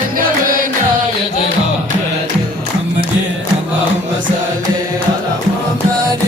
እንደምነው የጠይባ ሙሐመድ اللهم صل على محمد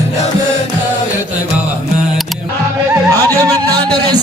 እንደምነው የጠይባ ሙሐመድ አደምና እንድሪስ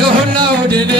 ኑህና ሁድን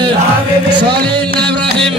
ሷሊህና ኢብራሂም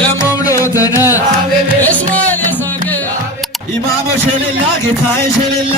ደሞም ሉጥን እስማኤል ይስሐቅ ኢማሙ ሸለላ ጌታዬ ሸለላ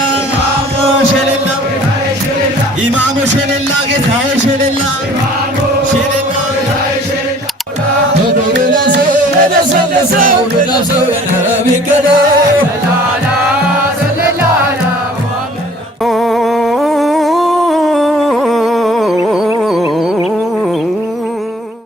ኢማሙ ሸለላ ጌታዬ ሸለላ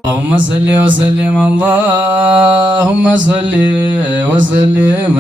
اللهم صل وسلم اللهم صل وسلم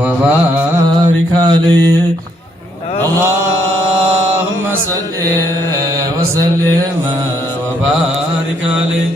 وبارك عليه اللهم صل وسلم وبارك عليه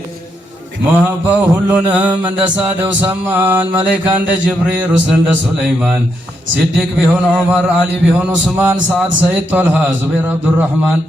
ሙሀባው ሁሉንም እንደ ሳደው ሰማን መላኢካ እንደ ጅብሪል ሩስል እንደ ሱለይማን ሲዲቅ ቢሆን ዑመር አሊ ቢሆን ዑስማን ሰዓድ ሰይድ ጦልሃ ዙቤር አብዱራህማን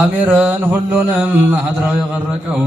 አሚርን ሁሉንም ሀድራው የቀረቀው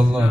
አላህ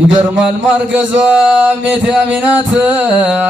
ይገርማል ማርገዟ ሜት ያሚናት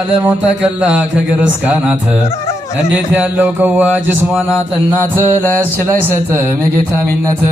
ዓለሙን ጠቅላ ከግር እስከ አናት እንዴት ያለው ቅዋ ጅስሟና ጥናት ላያስችል አይሰጥም የጌታ ሚነት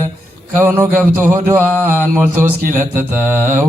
ከውኑ ገብቶ ሆዷን ሞልቶ እስኪለጥጠው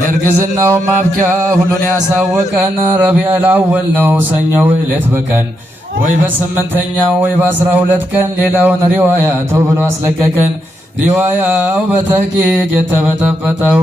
የእርግዝናው ማብቂያ ሁሉን ያሳወቀን ረቢዑል አወል ነው ሰኞ ሌት በቀን ወይ በስምንተኛው ወይ በ12 ቀን ሌላውን ሪዋያ ተው ብሎ አስለቀቀን ሪዋያው በተሕቂቅ የተበጠበጠው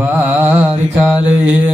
ባሪክ አለይህ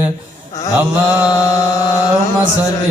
اللهم صل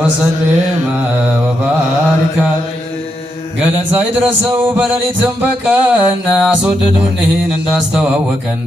وسلم وبارك عليه ገለጻ ይድረሰው በሌሊትም በቀን አስወድዱን ይህን እንዳስተዋወቀን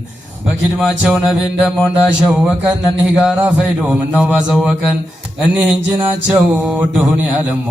በኪድማቸው ነቢን ደሞ እንዳሸወቀን እኒህ ጋራ ፈይዶ ምነው ባዘወቀን እኒህ እንጂ ናቸው ውድሁን ያለሞ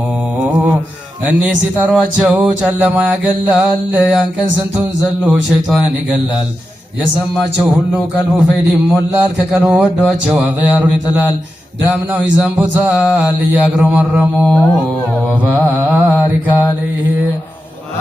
እኒህ ሲጠሯቸው ጨለማ ያገላል ያን ቀን ስንቱን ዘሎ ሸይጣንን ይገላል የሰማቸው ሁሉ ቀልቡ ፈይድ ይሞላል ከቀልቡ ወዷቸው አግያሩን ይጥላል ዳምናው ይዘንቡታል እያግረመረሙ ባሪክ አለይህ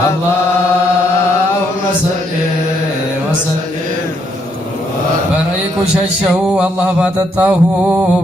اللهم صل وسلم በረይቁ ሸሸው አላህ ባጠጣሁ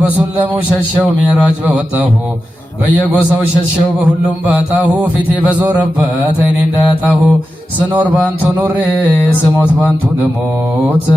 በሱለሙ ሸሸው ሚዕራጅ በወጣሁ በየጎሳው ሸሸው በሁሉም ባጣሁ ፊቴ በዞረበት አይኔ እንዳያጣሁ ስኖር ባንቱ ኑሬ ስሞት ባንቱ ልሞት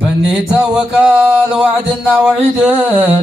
በኒ ይታወቃል ዋዕድና ወዒድ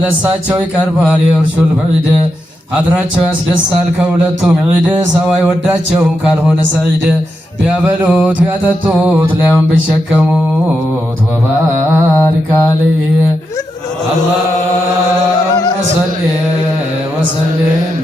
ለሳቸው ይቀርባል የእርሹል በዒድ ሀድራቸው ያስደሳል ከሁለቱም ዒድ ሰው አይወዳቸውም ካልሆነ ሰዒድ ቢያበሉት ቢያጠጡት ላዩን ቢሸከሙት ወባሪክ አለይህ اللهم صل وسلم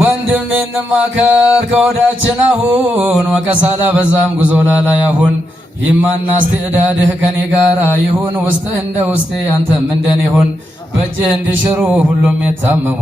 ወንድሜን ማከር ከወዳችን አሁን ወቀሳላ በዛም ጉዞ ላላ ያሁን ይማና እስትዕዳድህ ከኔ ጋራ ይሁን ውስጥህ እንደ ውስጤ አንተም እንደኔ ሁን በእጅህ እንዲሽሩ ሁሉም የታመሙ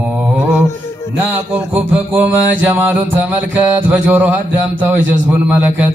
ና ቆምኩበት ቆመ ጀማሉን ተመልከት በጆሮህ አዳምጠው የጀዝቡን መለከት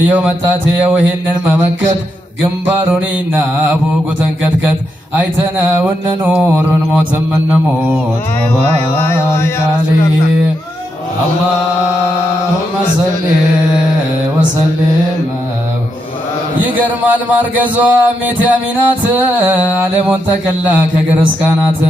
እየው መጣት የው ይህንን መመከት ግንባሩኒና ቦጉ ተንከትከት አይተነው እንኑር እንሞትም እንሞት ወባሪክ አለይህ اللهم صل وسلم ይገርማል ማርገዟ ሜት ያሚናት ዓለሙን ጠቅላ ከግር እስከ አናት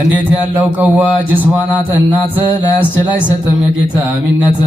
እንዴት ያለው ቅዋ ጅስሟና ጥናት ላያስችል አይሰጥም የጌታ ሚነት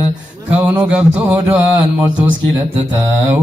ከውኑ ገብቶ ሆዷን ሞልቶ እስኪለጥጠው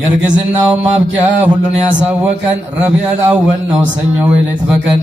የእርግዝናው ማብቂያ ሁሉን ያሳወቀን ረቢዑል አወል ነው ሰኞ ሌት በቀን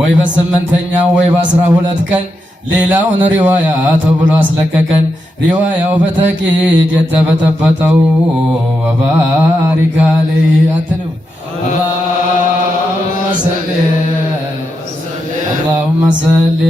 ወይ በስምንተኛው ወይ በ12 ቀን ሌላውን ሪዋያ ተው ብሎ አስለቀቀን ሪዋያው በተሕቂቅ የተበጠበጠው ወባሪክ አለይህ አትነው اللهم صل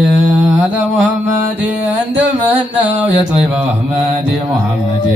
على محمد እንደምነው የጦይባው አህመድ ሙሐመድ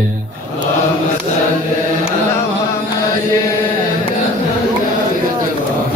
اللهم صل على محمد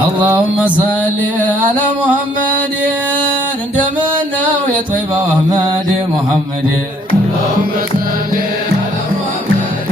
اللهم صل على محمد እንደምነው የጦይባው አህመድ ሙሐመድ اللهم صل على محمد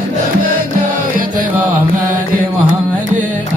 እንደምነው የጦይባው አህመድ ሙሐመድ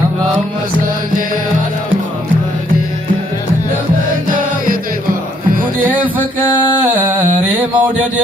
اللهم صل على محمد እንደምነው የጦይባው ጉዴ ፍቅር የመውደድ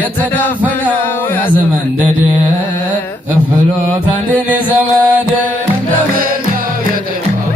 የተዳፈነው ያዘመንደድ ከፍሎት አንድን ዘመድ እንደምን ነው የጠይባው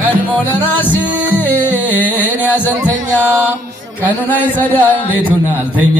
ቀድሞ ለራሴን ያዘንተኛ ቀኑን አይጸዳኝ ሌቱን አልተኛ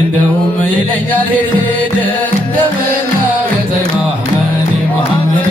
እንደውም ይለኛል ሄድ እንደምን ነው የጠይባው አሕመድ ሙሐመድ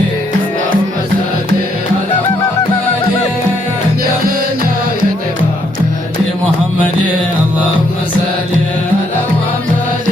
محمد اللهم صل على محمد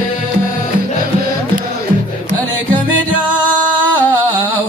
እኔ ከሜዳው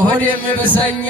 ሆድ የሚብሰኝ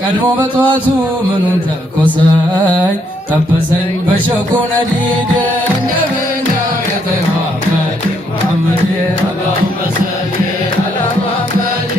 ቀድሞ በጠዋቱ ምኑን ተኮሰኝ ጠበሰኝ በሸኩ ነዲድ እንደምን ነው የጠይባው አሕመድ ሙሐመድ اللهم صل على محمد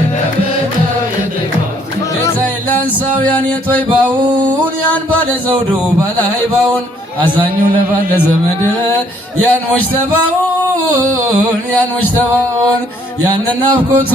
እንደምን ነው የጠይባው ጌታዬን ላንሳው ያን የጠይባውን ያን ባለ ዘውዱ ባለ ሃይባውን አዛኙ ለባለ ዘመድ ያን ሙጅተባውን ያንን ናፍቆቱ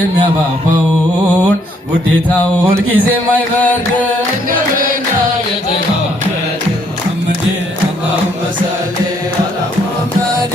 የሚያባባውን ውዴታው ሁልጊዜ የማይበርድ እንደምን ነው የጠይባው አሕመድ ሙሐመድ اللهم صل على محمد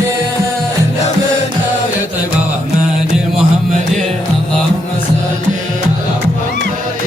እንደምን ነው የጠይባው አሕመድ ሙሐመድ اللهم صل على محمد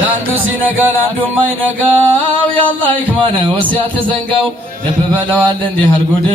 ለአንዱ ሲነጋ ለአንዱ የማይነጋው የአላህ ሂክማ ነው ሲያትዘንጋው ልብ በለዋል እንዲህ አልጉድ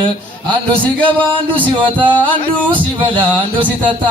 አንዱ ሲገባ አንዱ ሲወጣ አንዱ ሲበላ አንዱ ሲጠጣ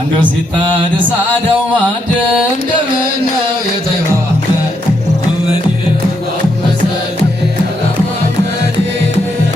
አንዱ ሲጣድ ሰዓዳው ማዕድ እንደምን ነው የጠይባው አሕመድ ሙሐመድ اللهم صل على محمد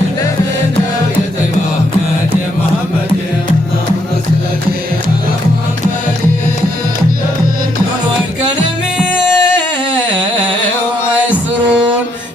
እንደምን ነው የጠይባው አሕመድ ሙሐመድ اللهم صل على محمد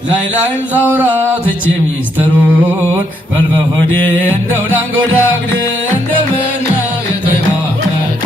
ላይላይም ዛውራት እቼ ሚስጥሩን በልበሆዴ እንደው ላንጎዳግድ እንደምን ነው የጠይባው አሕመድ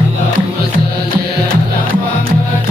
اللهم صل على محمد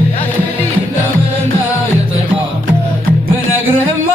እንደምን ነው የጠይባው ብነግርህማ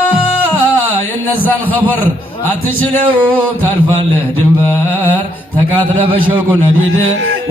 የነዛን ኸበር አትችለውም ታልፋለህ ድንበር ተቃጥለ በሸውቁ ነዲድ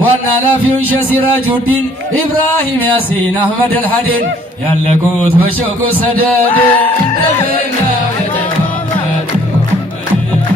ዋና ላፊውን ሸሲራጁዲን ኢብራሂም ያሲን አሕመድ አልሐዲን ያለቁት በሸውቁ ሰደድ እንደምን ነው የጠይባው አሕመድ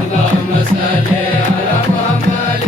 اللهم صل على محمد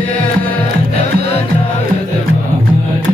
እንደምን ነው የጠይባው አሕመድ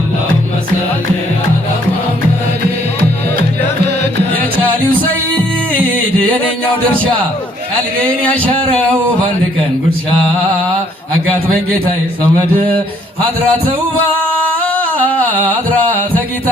اللهم صل على محمد የቻሊው ሰይድ የኔኛው ድርሻ ቀልቤን ያሻረው በአንድ ቀን ጉድሻ አጋጥመኝ ጌታዬ ሰመድ ሀድራተ ውባ ሀድራተ ጌታ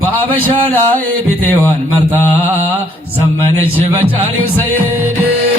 በሀበሻ ላይ ቢቴዋን መርጣ ዘመነች በቻሊው ሰይድ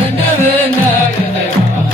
እንደምን ነው የጠይባው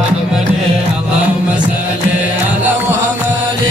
አሕመድ اللهم صل على محمد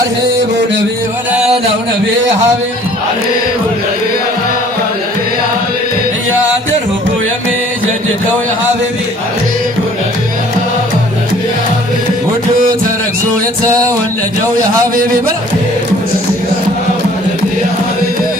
አርሂቡ ነቢ ወለላው ነቢ ሐቢብ አርሂቡ ነቢ ያደርሁ የሚጀድደው የሐቢቢ ውዱ ተረግዞ የተወለደው የሐቢቢ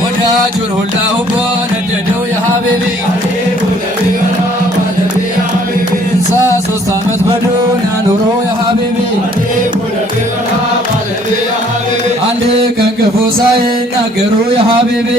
ወዳጁን ሁላ ሁቦ ነደደው የሐቢቢ 3 ዓመት በዱንያ ኑሮ የሐቢቢ አንድ ቀን ክፉ ሳይናገሩ የሐቢቢ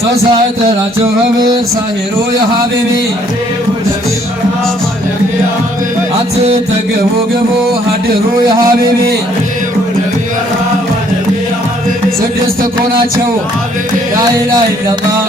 ሰው ሳይጠራቸው ኸብር ሳይሉ የሐቢቢ አትጠገቡ ግቡ አድሩ የሐቢቢ 6 እኮ ናቸው ላኢላሃ ኢለላህ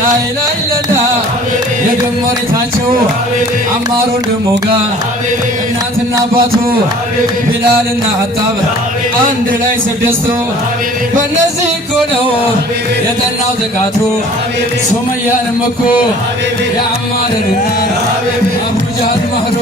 ላኢላሃ ኢለላህ የደመሪታቸው አማር ወንድሙ ጋር እናትና አባቱ ቢላልና አጣብ አንድ ላይ 6ቱ በእነዚህ እኮ ነው የጠናው ጥቃቱ ሱመያንም እኮ የአማርንና አቡጃህል መህሩ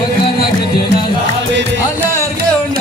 ወጋና ገደላል አላ ያርገውና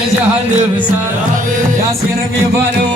የጀሃነም እሳት ያሲር የሚባለው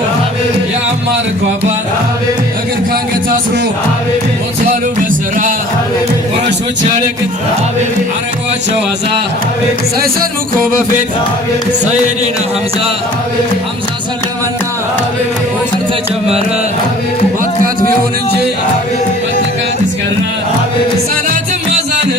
የአማር እኮ አባት እግር ካንገት አስሮ ሞቷሉ በስራ ቁረሾች ያለቅት አረጓቸው አዛ ሳይሰልሙ እኮ በፊት ሰይዲና ሐምዛ ሰለመና ዑመር ተጀመረ ማጥቃት ቢሆን እንጂ መጠቃት እስቀረ ሰላትም አዛን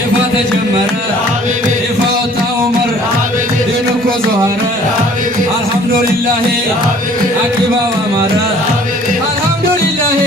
ይፋ ተጀመረ ይፋ ወጣ ዑመር ዲኑ እኮ ዞኸረ አልሐምዱሊላህ አቂባው አማረ አልሐምዱሊላህ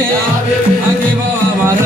አቂባው አማረ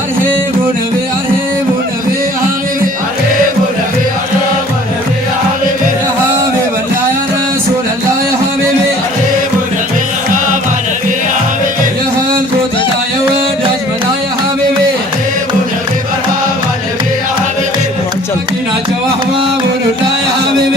አርሄቡ ነቢ አርሄቡ ነቢ ሀቢቢ አርሄቡ ነቢ አርሄቡ ነቢ ሀቢቢ ያ ሀቢበላ ያ ረሱለላ ያ ሀቢቢ አርሄቡ ነቢ ሀባ ነቢ ሀቢቢ የህልቁ ጥላ የወዳጅ በላ ያ ሀቢቢ አርሄቡ ነቢ መርሃባ ነቢ ሀቢቢ ናቸው አህባቡላ ያ ሀቢቢ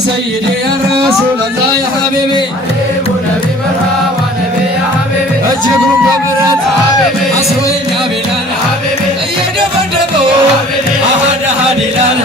سيدي يا رسول الله يا حبيبي نبي مرحبا نبي يا حبيبي اجيكم ببرد اصوين يا بلال يدبدبوا احد احد لال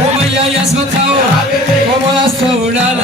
وميا يسمتاو وما يستولال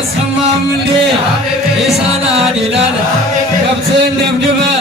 اسمام لي يسانا دلال كبتن دبدبه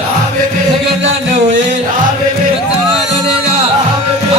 تقلالو بطلال ليلا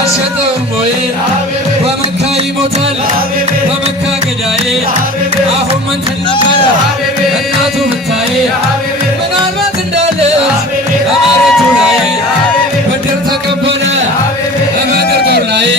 اشطم وين ومكا يموتال በመካ ገዳዬ አሁን ምንትን ነበር እናቱ ብታይ ምናልባት እንዳለች በመሬቱ ላይ ብድር ተቀበለ በምድር ጦር ላይ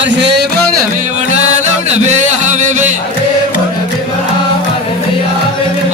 አርሄቦ ነቢ ወላለው ነቢ ሀቢቢ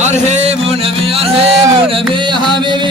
አርሄቦ ነቢ ሀቢቢ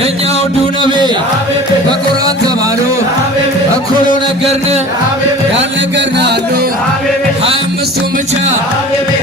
የእኛ ውዱ ነቢ በቁርአን ተባሉ እኩሉ ነገርን ያልነገርን አሉ 25ቱም ብቻ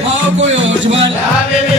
ማወቁ ይወጅባል።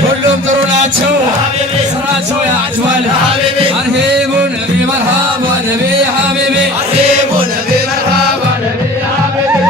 ሁሉም ጥሩ ናቸው፣ ስራቸው ያጅባል። አርሄቡ ነቢ መርሃባ ነቢ ሀቢቢ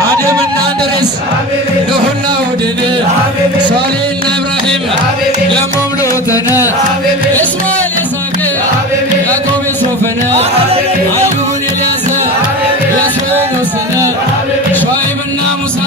አደምና እንድሪስ ኑህና ሁድን ሷሊህና ኢብራሂም ደሞም ሎጥን እስማኤል ይስሐቅ ያዕቆብ ዩሱፍን አዩብን ኤልያስ ያስወኑስን ሸዓይብና ሙሳ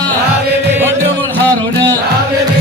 ወንድሙን ሃሩን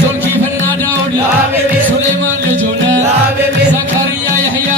ዙልኪፍና ዳውድ ሱሌይማን ልጁን ዘከርያ ያሕያ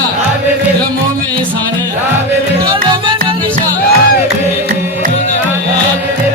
ደሞም ኢሳን ደሞ መጨረሻ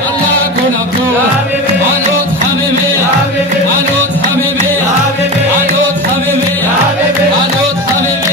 አላህ ጎናብቶ አሎት ሐቢቢ አሎት ሐቢቢ አሎት ሐቢቢ አሎት ሐቢቢ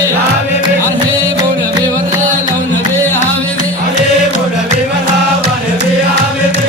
አርሄቡ ነቢ ወላለው ነቢ ሐቢቢ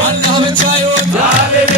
አላህ ብቻ ይወት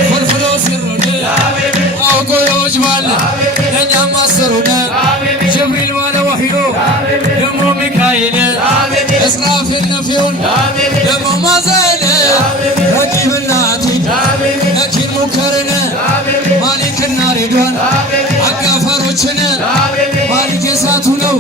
ፍልፍሎ ሲሩን አውቆ ይወጅባል ለእኛም አስሩን ጅብሪል ባለ ወሕዩ ደሞ ሚካኤል እስራፊል ነፊውን ደሞ ማዛኤል ረቂብና አቲድ ነኪር ሙከርን ማሊክና ሬድዋን አጋፋሮችን ማሊክ የሳቱ ነው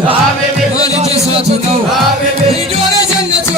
ማሊክ የሳቱ ነው ሂዶ ለጀነቱ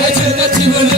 ለጀነት ይበል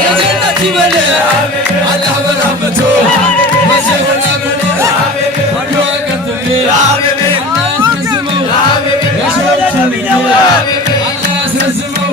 ለጀነት ይበል አላህ በረህመቱ በዘሆና ወንዶ አቀጥል አላህ ያስረዝመው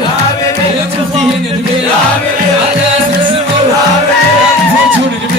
የሙፍቲህን ዕድሜ አላህ ያስረዝመው የሙፎቹን ዕድሜ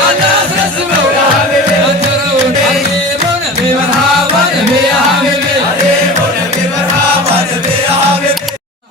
አላህ ያስረዝመው ያደረውን አርሄቦ ነቢ መርሃባ ነቢ ሀቢቢ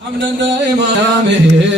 ሐምደን ዳኢማን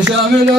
ሻሚሎ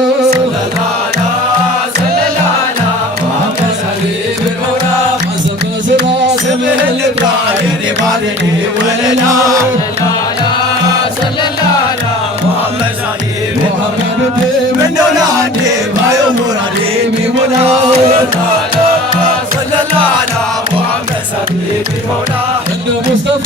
ሙስጠፋ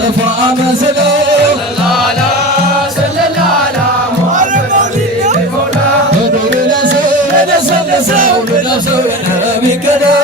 ጠፋ መስለው ለሰው ለነፍሰው የሚገደው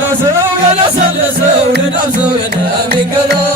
ለሰው ለነፍሰው የሚገደው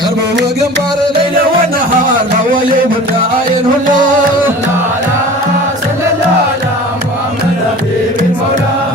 ቀርቦ በግንባር ሌለ ወነሃር ላወየው ጉዳይን ሁሉ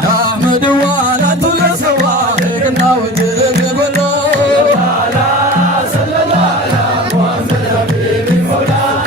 ለአሕመድዋ ላንቱ ለሰዋ ሕግና ወግብ በሎ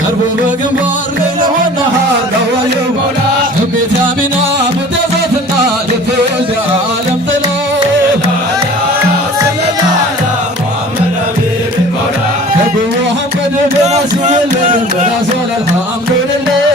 ቀርቦ በግንባር ሌለ ወነሃር ላወየው እሜት ያሚና ምደፈትና ልትወልድ ዓለም ጥሎ ከብሙሐመድ በራሱ ወለድ በራሱ አልሐምዱሊላህ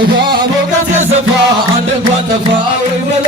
የገፋ በእውቀት የሰፋ አንድ እንኳን ጠፋ ወይ በለ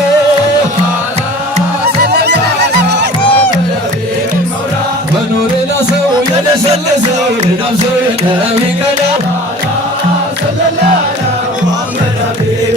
በኑር ለሰው የለሰለሰው ልዳብሰው የሚቀዳ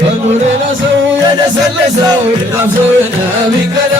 በኑር ለሰው የለሰለሰው ልዳብሰው የሚቀዳ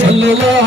ሰለላሁ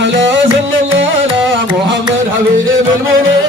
ዐላ ሙሐመድ ሐቢብ المولى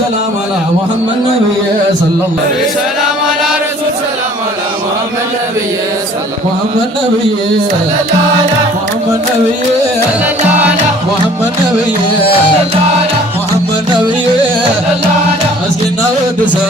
سلام على محمد نبي صلى الله عليه وسلم سلام على رسول سلام على محمد نبي صلى الله محمد نبي صلى الله على محمد نبي صلى الله على محمد نبي صلى الله على محمد نبي صلى الله على مسكينا ودسو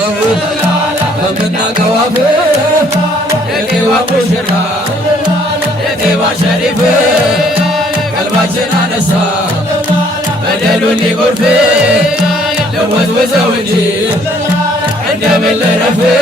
فمنا قوافي يتيوا مشرا يتيوا شريف قلبنا نسا بدلوا لي غرفي ለወዝወዘው እንጂ እንደምን ልረፍህ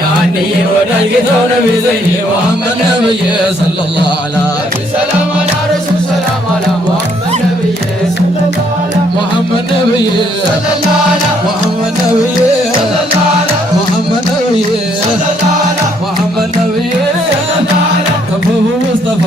ያንዬ ወዳጅ ጌታው ነቢይ ዘይኔ ሙሐመድ ነቢይ ሰለላሁ ዐለይሂ ሰላም አላ ረሱል ሰላም አላ ሙሐመድ ነቢይ ሰለላሁ ዐላ ሙሐመድ ነቢይ ሰለላሁ ዐላ ሙሐመድ ነቢይ ሰለላሁ ዐላ ሙሐመድ ነቢይ ሰለላሁ ዐላ ሙሐመድ ነቢይ ሰለላሁ ዐላ ከፉፉ ሙስጠፋ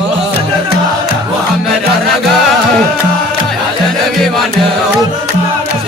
ሙሐመድ አረጋው ያለ ነቢ ማነው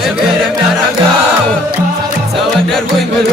ችግር የሚያረጋው ተወደድኩኝ ብሎ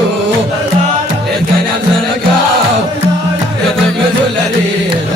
ሌትቀን ያልዘነጋው የትምቱ ለሊት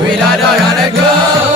ዊላዳው ያነጋው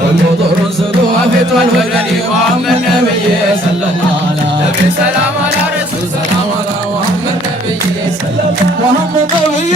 ሁሉ ጦሩን ስሎ አፌቷል ወደኔ ሙሐመድ ነቢይ ሰለላሁ ዐለይሂ ሰላም አላ ረሱል ሰላም አላ ሙሐመድ ነቢይ ሙሐመድ ነቢይ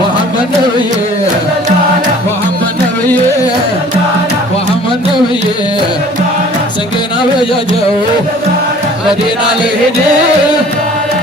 ሙሐመድ ነቢይ ሙሐመድ ነቢይ ሙሐመድ ነቢይ ስንቄን አበጃጀው መዲና ልሄድ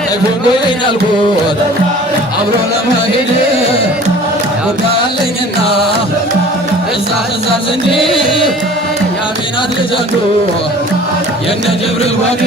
አይፎንጎኝ አልኩት አብሮ ለመሄድ ጉዳይ አለኝና እዛ ዘንድ የአሚናት ልጅ አንዱ የነ ጅብሪል ጓዴ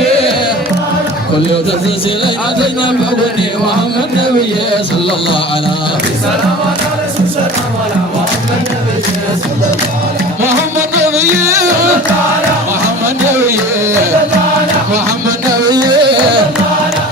ሁሌው ትዝ ሲለኝ አልተኛም በጎኔ ሙሐመድ ነቢይ ሰለላሁ ዐለይሂ ሰላም አላ ረሱል ሰላም አላ ሙሐመድ ነቢይ ሙሐመድ ነቢይ ሙሐመድ ነቢይ ሙሐመድ ነቢይ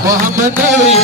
ሙሐመድ ነቢይ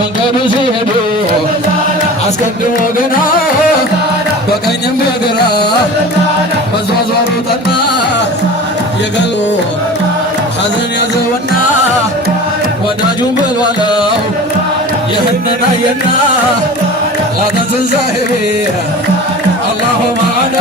መንገዱ ሲሄዱ አስቀድሞ ገና በቀኝም በግራ መዟዟሩ ጠና የገሉ ሐዘን ያዘውና ወዳጁን በልባለው ይህንን አየና ላተንስን ሳሂቢ አላሁ ማዕና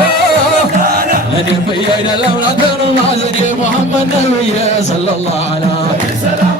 ለኔም ብዬ አይደለም ላንተኑ ማዘኔ ሙሐመድ ነቢይ ሰለላሁ ዐለይሂ ሰላም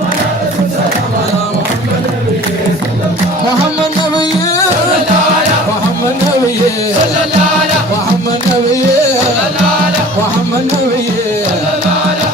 ሙሐመድ ነቢይ ሙሐመድ ነቢይ ሙሐመድ ነቢይ ሙሐመድ ነቢይ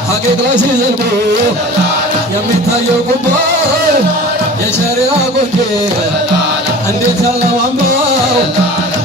ሐቂቅ ላይ ሲዘልቁ የሚታየው ጉንባር የሸሪዓ ጎንዴ እንዴት ያለው አምባው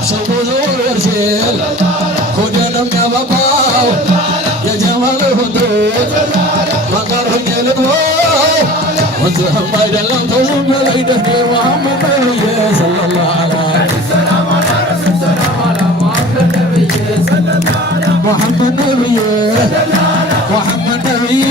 ሰው ዘወር ሲል ኮደን የሚያባባው የጀማል ሁንዱት ማንጋር ሆኜ ልግባው ወንዝህም አይደለም ተውም በላይ ደፍኔ ሙሐመድ ነቢይ ሰለላሁ ዐለይሂ ሰላም አላ ረሱል ሰላም አላ ሙሐመድ ነቢይ ሰለላሁ ዐላ ሙሐመድ ነቢይ ሙሐመድ ነቢይ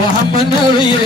ሙሐመድ ነቢይ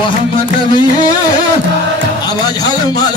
ሙሐመድ ነቢይ አባጅ ሐልም አለ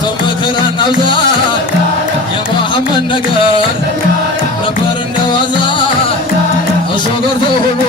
ተመክረ ናብዛ የሙሐመድ ነገር ነበር እንደዋዛ እሱ ገርቶ ሆኖ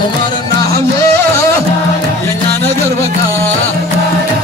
ዑመርና ሐምዛ የእኛ ነገር በቃ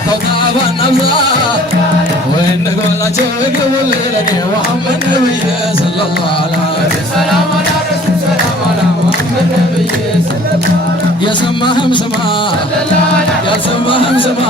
ተውካባ ናብዛ ወይ እንግበላቸው ግቡልኝ ለኔ ሙሐመድ ነቢይ ሰለላሁ ዐለይሂ ሰላም አላ ረሱል ሰላም አላ ሙሐመድ ነቢይ የሰማህም ስማ ያልሰማህም ስማ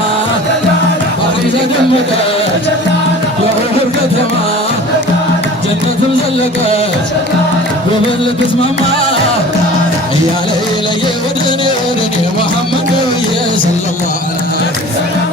በሐምዛ ደመቀች የኡሑድ ከተማ ጀነትም ዘለቀች በበር ልትስማማ እያለ ለየ ወደኔ ሙሐመድ ነቢይ ሰለላሁ ዐለይሂ ሰላም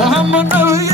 ሙሐመድ ነቢይ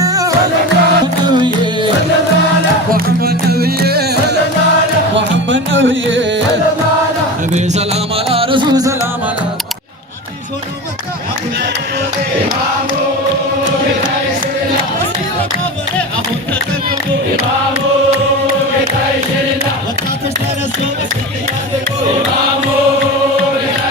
ሙሐመድ ነቢይ ሙሐመድ ነቢይ ነቢይ ሰላም አላ ረሱል ሰላም አላ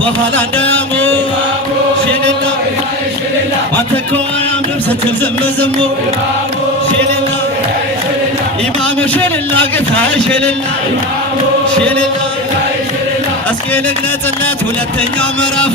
በኋላ እንዳያሙ ሼሌላ አንተ ከዋናም ድም ስትል ዝም ሼሌላ ኢማሙ ሼሌላ ጌታዬ ሼሌላ ሼሌላ እስኪ ልግለጽለት ሁለተኛው ምዕራፍ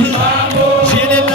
ሼሌላ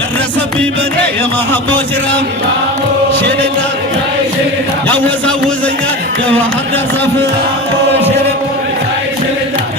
ደረሰብኝ በኔ የመሐባው ጅራፍ ሼሌላ ያወዛውዘኛል የባህር ዳር ዛፍ ሼሌላ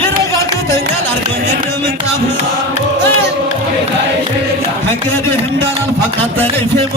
ይረጋግጠኛል አርጎኝ እንደምንጣፍ ከእንግዲህ እንዳላልፍ አቃጠለኝ ፌሞ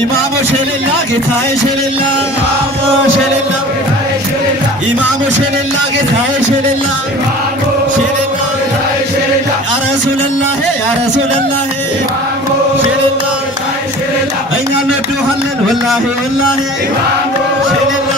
ኢማሙ ሼሌላ ጌታዬ ሼሌላ ሼሌላ ኢማሙ ሼሌላ ጌታዬ ሼሌላ ሼሌላ ያ ረሱለላህ ያ ረሱለላህ ሼሌላ እኛ እንወድሃለን ወላሂ ወላሂ ሼሌላ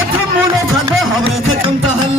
አንተም ውለት አለህ አብረህ ተቀምጠሃል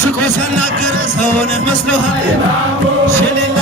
ስቆ ሰናገረ ሰውነህ መስሎሃል ሼሌላ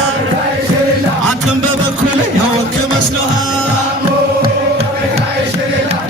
አንተም በበኩልህ ያወቅህ መስሎሃል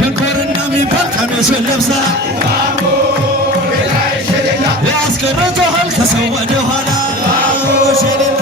ድንኮርና የሚባል ቀሚሱን ለብሰሃል ያስቀርቶሃል ከሰው ወደ ኋላ ሼሌላ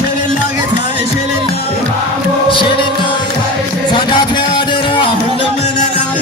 ሼሌላ ጌታዬ ሼሌላ ሼሌላ ሳዳት ያደረ አሁን ለምነናል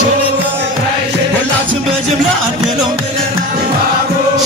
ሼሌላ ሁላችን በጅምላ አደለው ብለናል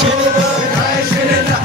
ሼሌላ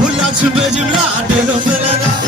ሁላችን በጅምላ አደለው ብለናል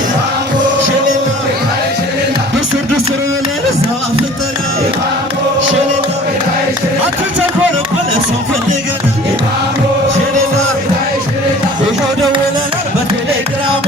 ሼሌላ ድስር ብለን እዛው አፍጠናል ሼሌላ አትቸኮርብን እሱን ፈልገናል ሼሌላ ይኸው ደውለናል በቴሌግራሙ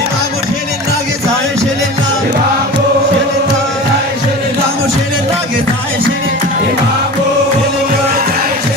ኢማሙ ሼሌላ ጌታዬ ሼሌላ ኢማሙ ሼሌላ ጌታዬ ሼሌላ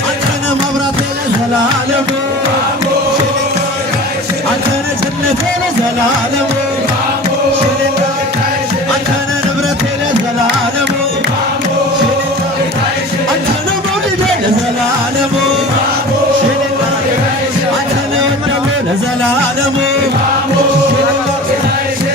አንተነህ መብራቴ ለዘላለሙ አንተነህ ጀነቴ ለዘላለሙ አንተነህ ንብረቴ ለዘላለሙ አንተነህ መውሊዴ ለዘላለሙ አንተነህ ወንድሜ ለዘላለሙ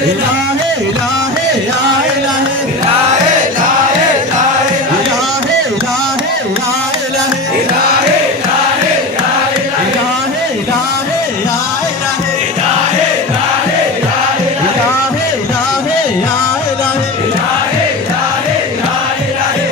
ኢላሂ ኢላሂ ያ ኢላሂ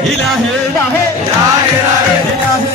ኢላሂ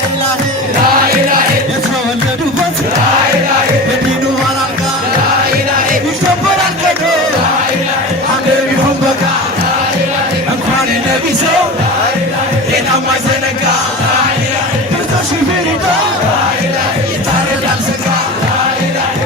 ኢላሂ የተወለዱበት በዲኑ ባላልጋ ይከበራል ቀኑ አንድ ቢሆን በቃ እንኳን የነቢ ሰው ሌላም አይዘነጋ ክርስቶስ ፊሪዳ ይታረዳል ስጋ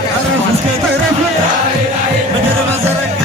ጠረፍ እስከ ጠረፍ ምድር በዘረጋ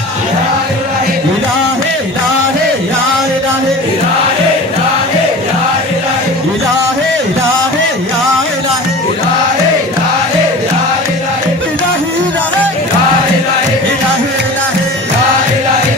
ኢላሂ ኢላሂ ያ ኢላሂ ኢላሂ ኢላሂ ኢላሂ ያ ኢላሂ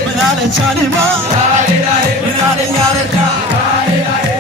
ምን አለች አሊማ ምን አለኝ አረዳ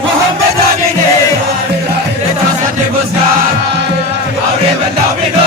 ሙሐመድ አሚኔ የታሳደጎ ስታር አውሬ በላው ሜዶ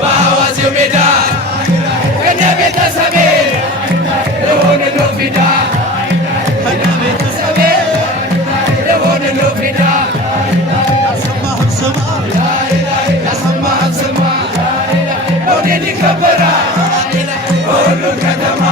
በአዋዜው ሜዳ ከነ ቤተሰቤ ለሆንለው ፊዳ ከነ ቤተሰቤ ለሆንለው ፊዳ ያሰማህን ስማ ያሰማህን ስማ መውሊድ ይከበራል በሁሉም ከተማ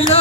ሙሽሪላ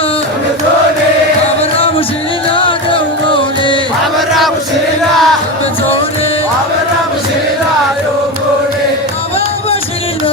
አበራ ሙሽሪላ ደውሞኔ አበራ ሙሽሪላ በቶኔ አበራ ሙሽሪላ ደውሞኔ አበራ ሙሽሪላ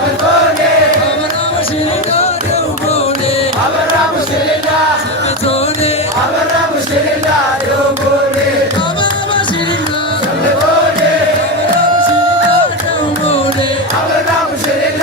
በቶኔ አበራ ሙሽሪላ ደውሞኔ አበራ ሙሽሪላ በቶኔ አበራ ሙሽሪላ ደውሞኔ አበራ ሙሽሪላ በቶኔ አበራ ሙሽሪላ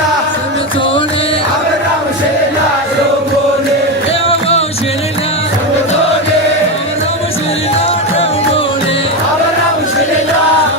በቶኔ አበራ ሙሽሪላ ደውሞኔ አበራ ሙሽሪላ በቶኔ አበራ ሙሽሪላ ደውሞኔ አበራ ሙሽሪላ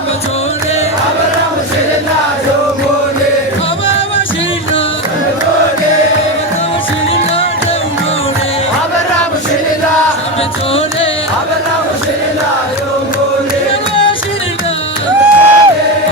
በቶኔ አበራ ሙሽሪላ ደውሞኔ አበራ ሙሽሪላ በቶኔ አበራ ሙሽሪላ ደውሞኔ አበራ ሙሽሪላ በቶኔ አበራ ሙሽሪላ ደውሞኔ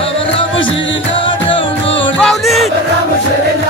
አበራ ሙሽሪላ ደውሞኔ መውሊድ አበራ ሙሽሪላ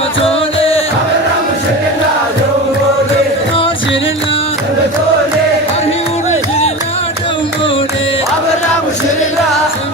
በቶኔ አበራ ሙሽሪላ ደውሞኔ ሙሽሪላ በቶኔ አርሂቡ ሙሽሪላ ደውሞኔ አበራ ሙሽሪላ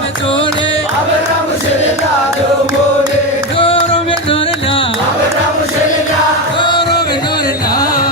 በቶኔ አበራ ሙሽሪላ ደውሞኔ ዶሮ በዶርላ አበራ ሙሽሪላ ዶሮ በዶርላ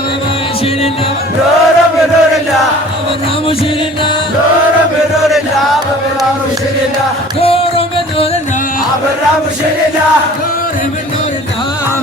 በሙሽሪላ ዶሮ በዶርላ አበራ ሙሽሪላ ዶሮ በዶርላ አበራ ሙሽሪላ ዶሮ በዶርላ አበራ ሙሽሪላ ዶሮ በዶርላ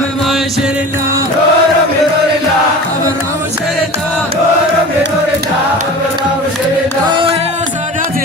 በሙሽሪላ ዶሮ በዶርላ አበራ ሙሽሪላ ዶሮ በዶርላ አበራ ሙሽሪላ ኦያ ሳዳቴ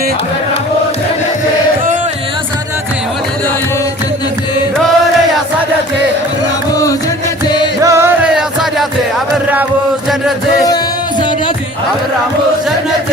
ኦያ ሳዳቴ ወለላዬ ጀነቴ ዶሮ ያሳዳቴ ብራቦ ጀነቴ ዶሮ ያሳዳቴ አበራቦ ጀነቴ ኦያ ሳዳቴ አበራቦ ጀነቴ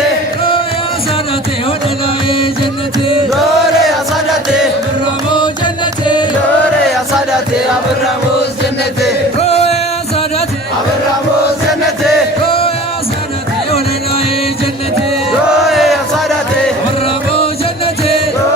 ኦያ ሳዳቴ ወለላዬ ጀነቴ ዶሮ ያሳዳቴ ብራቦ ጀነቴ ዶሮ ያሳዳቴ አበራቦ ጀነቴ ኦያ ሳዳቴ አበራቦ ጀነቴ ኦያ ሳዳቴ ወለላዬ ጀነቴ ዶሮ ያሳዳቴ ብራቦ ጀነቴ ዶሮ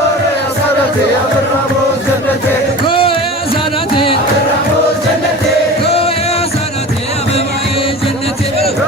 ያሳዳቴ አበራቦ ጀነቴ ኦያ ሳዳቴ አበራቦ ጀነቴ ኦያ ሳዳቴ አበባዬ ጀነቴ ዶሮ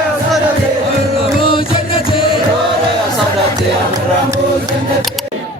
ያሳዳቴ ብራቦ ጀነቴ ዶሮ ያሳዳቴ አበራቦ ጀነቴ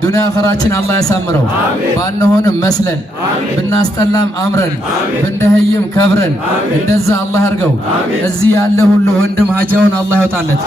ዱንያ አኸራችን አላህ ያሳምረው። ባንሆንም መስለን ብናስጠላም አምረን ብንደህይም ከብረን እንደዛ አላህ ያርገው። እዚህ ያለ ሁሉ ወንድም ሀጃውን አላህ ያውጣለት።